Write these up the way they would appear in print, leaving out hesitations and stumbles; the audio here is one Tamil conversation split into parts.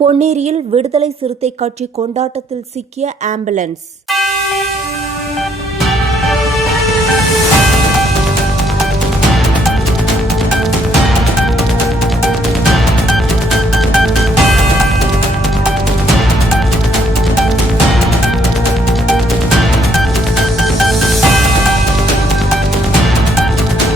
பொன்னேரியில் விடுதலை சிறுத்தை கட்சி கொண்டாட்டத்தில் சிக்கிய ஆம்புலன்ஸ்.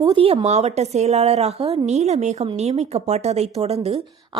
புதிய மாவட்ட செயலாளராக நீலமேகம் நியமிக்கப்பட்டதைத் தொடர்ந்து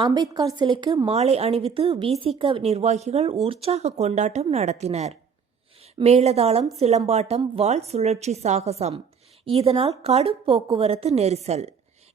அம்பேத்கர் சிலைக்கு மாலை அணிவித்து விசிக நிர்வாகிகள் உற்சாக கொண்டாட்டம் நடத்தினர். மேளதாளம், சிலம்பாட்டம், வாள் சுழற்சி சாகசம். இதனால் கடும் போக்குவரத்து நெரிசல்.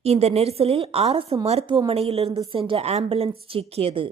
இந்த நெரிசலில் அரசு மருத்துவமனையிலிருந்து சென்ற ஆம்புலன்ஸ் சிக்கியது.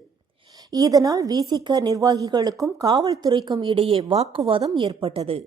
இதனால் விசிக நிர்வாகிகளுக்கும் காவல்துறைக்கும் இடையே வாக்குவாதம் ஏற்பட்டது.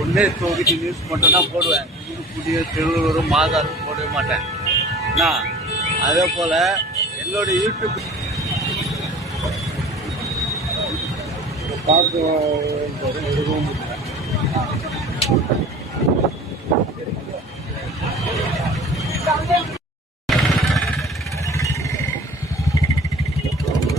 ஒன்னே தொகுதி நியூஸ் மட்டும் தான் போடுவேன். புதிய திருவள்ளூர் மாதாரம் போடவே மாட்டேன். அதே போல என்னோட யூடியூப் பார்த்து எடுக்கவும்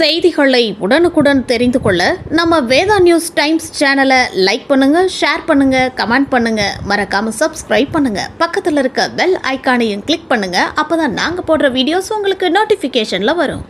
செய்திகளை உடனுக்குடன் தெரிந்து கொள்ள நம்ம வேதா நியூஸ் டைம்ஸ் சேனலை லைக் பண்ணுங்க, ஷேர் பண்ணுங்க, கமெண்ட் பண்ணுங்க, மறக்காம சப்ஸ்கிரைப் பண்ணுங்க. பக்கத்தில் இருக்க பெல் ஐகானையும் கிளிக் பண்ணுங்க. அப்பதான் நாங்க போடுற வீடியோஸ் உங்களுக்கு நோட்டிபிகேஷன்ல வரும்.